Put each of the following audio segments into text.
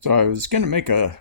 So I was going to make a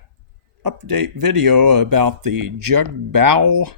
update video about the Jugbow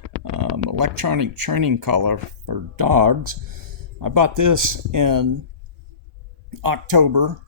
electronic training collar for dogs. I bought this in October,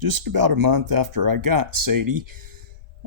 just about a month after I got Sadie.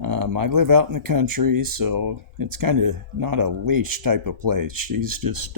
I live out in the country, so it's kind of not a leash type of place. She's just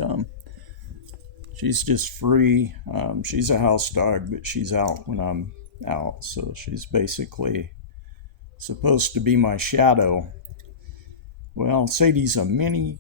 free. She's a house dog, but she's out when I'm out, so she's basically supposed to be my shadow. Well, Sadie's a mini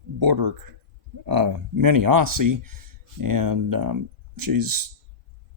Aussie, and she's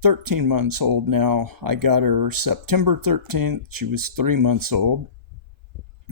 13 months old now. I got her September 13th. She was 3 months old,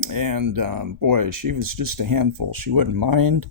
and boy, she was just a handful. She wouldn't mind.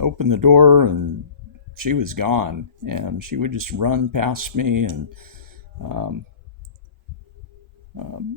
Open the door, and she was gone, and she would just run past me. And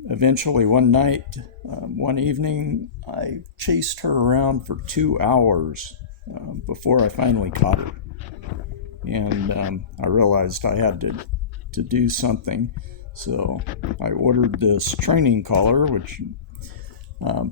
eventually, one evening, I chased her around for 2 hours before I finally caught her. And I realized I had to do something. So I ordered this training collar, which I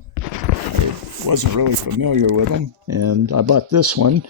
wasn't really familiar with them. And I bought this one.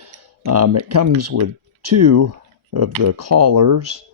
It comes with two of the collars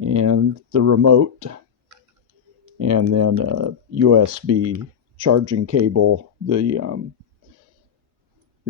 and the remote, and then a USB charging cable. The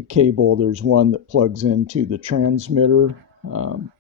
cable, there's one that plugs into the transmitter, and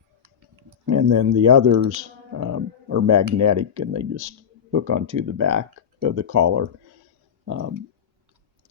then the others are magnetic, and they just hook onto the back of the collar.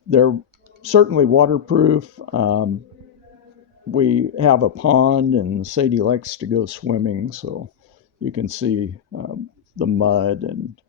They're certainly waterproof. We have a pond, and Sadie likes to go swimming, so you can see the mud and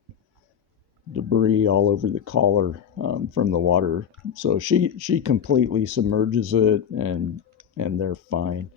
debris all over the collar from the water. So she completely submerges it, and they're fine.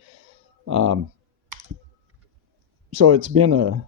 So it's been a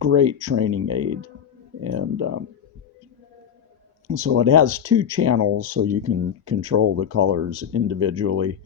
great training aid, and so it has two channels, so you can control the collars individually.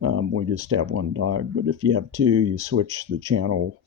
We just have one dog, but if you have two, you switch the channel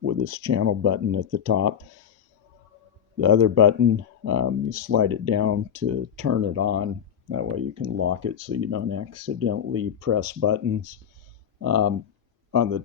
with this channel button at the top. The other button, you slide it down to turn it on. That way you can lock it so you don't accidentally press buttons. On the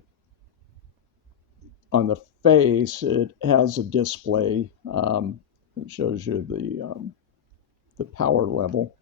face, it has a display. It shows you the power level.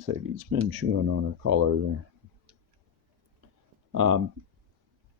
Sadie's been chewing on her collar there.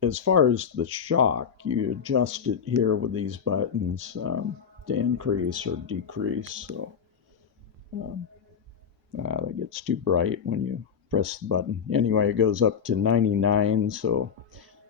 As far as the shock, you adjust it here with these buttons to increase or decrease. So that gets too bright when you press the button. Anyway, it goes up to 99, so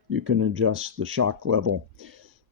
you can adjust the shock level.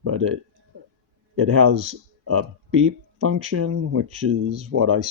But it has a beep function, which is what I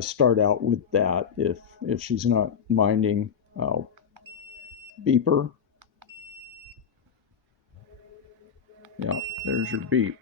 start out with that. If she's not minding, I'll beep her. Yeah, there's your beep.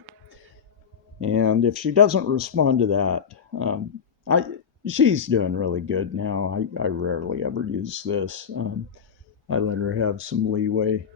And if she doesn't respond to that, she's doing really good now. I rarely ever use this. I let her have some leeway.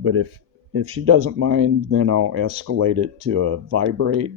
But if she doesn't mind, then I'll escalate it to a vibrate.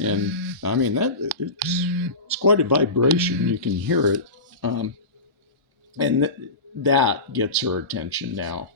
And I mean, it's quite a vibration. You can hear it. And that gets her attention now.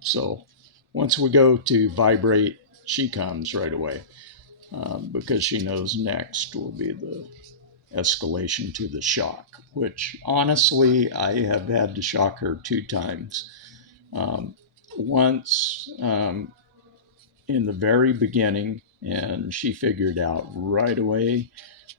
So once we go to vibrate, she comes right away, because she knows next will be the escalation to the shock, which honestly, I have had to shock her 2 times. Once in the very beginning, and she figured out right away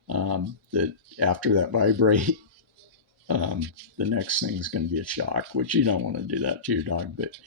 that after that vibrate, the next thing is going to be a shock, which you don't want to do that to your dog. But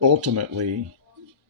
ultimately,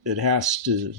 it has to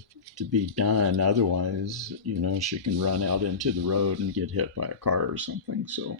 be done. Otherwise, she can run out into the road and get hit by a car or something. So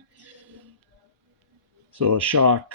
a shock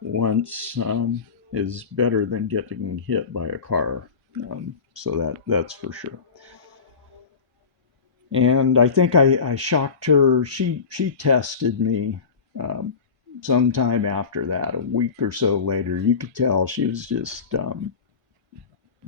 once is better than getting hit by a car. So that's for sure. And I think I shocked her. She tested me sometime after that, a week or so later, you could tell she was just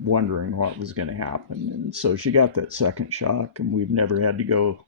wondering what was going to happen. And so she got that second shock, and we've never had to go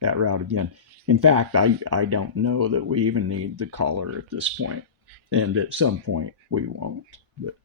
that route again. In fact, I don't know that we even need the collar at this point, and at some point we won't. But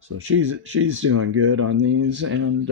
so she's doing good on these, and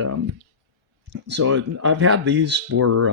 I've had these for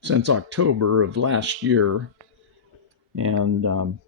since October of last year, and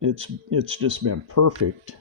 it's just been perfect.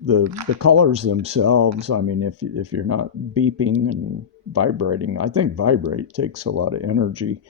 The colors themselves, I mean, if you're not beeping and vibrating, I think vibrate takes a lot of energy,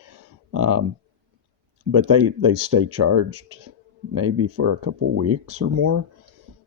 um, but they stay charged maybe for a couple weeks or more.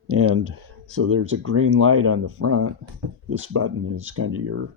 And so there's a green light on the front. This button is kind of your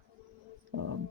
um,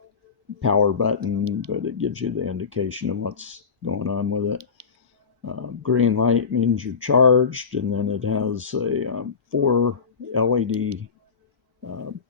power button, but it gives you the indication of what's going on with it. Green light means you're charged, and then it has a 4 LED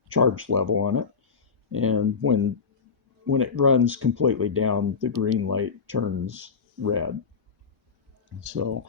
charge level on it. And when it runs completely down, the green light turns red. So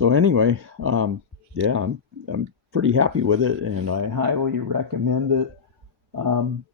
anyway, yeah, I'm pretty happy with it, and I highly recommend it. Um,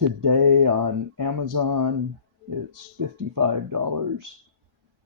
Today on Amazon, it's $55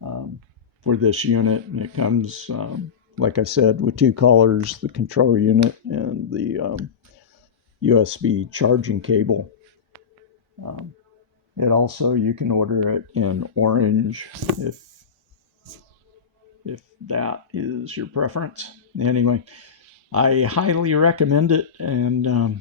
um, for this unit, and it comes, like I said, with two collars, the control unit, and the USB charging cable. Um, it also, you can order it in orange if that is your preference. Anyway, I highly recommend it, and I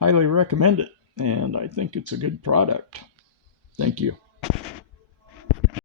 highly recommend it, and I think it's a good product. Thank you.